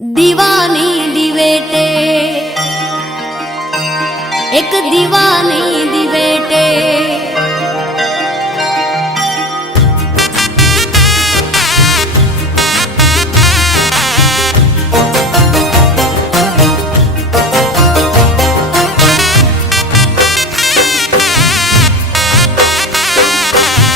दीवानी दिवेटे एक दीवानी दिवेटे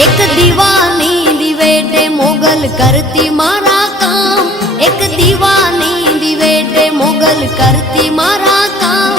एक दीवानी दिवेटे मोगल करती मारा काम। एक दीवानी दिवेटे मोगल करती मारा काम।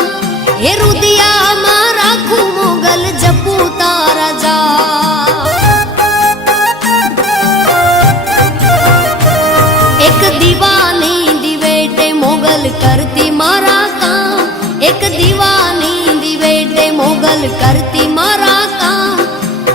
हे रुदिया मारा खू मोगल जपू तारा जा। एक दीवानी दिवेटे मोगल करती मारा काम। एक दीवानी दिवेटे मोगल करती मारा काम।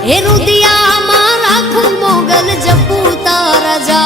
हे रुदिया मोगल जपू तारा जा।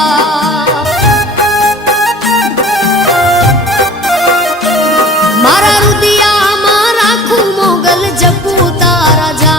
मारा रुदिया मारा खू मोगल जपू तारा जा।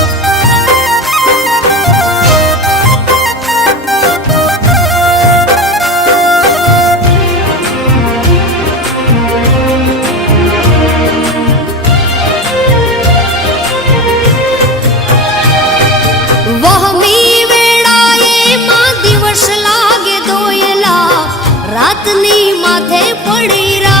रातनी माथे पड़ी रा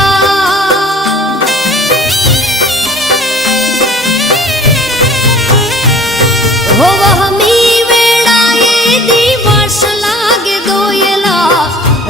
हो वहमी वेड़ाए दिवस लागे दोयला।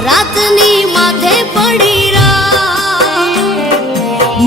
रातनी माथे पड़ी रा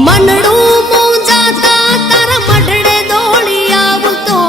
मनड़ू मोजाता तारा मढड़े दौड़ी आव तो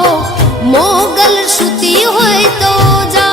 मोगल सुती होय तो जा।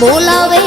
बोलावे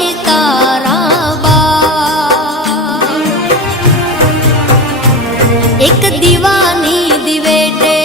एक दीवानी दिवेटे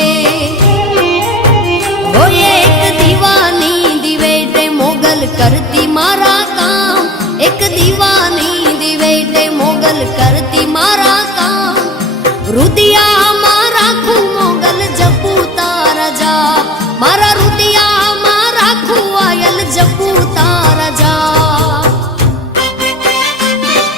हो एक दीवानी दिवेटे मोगल करती मारा काम। एक दीवानी दिवेटे मोगल करती मारा काम। रुदिया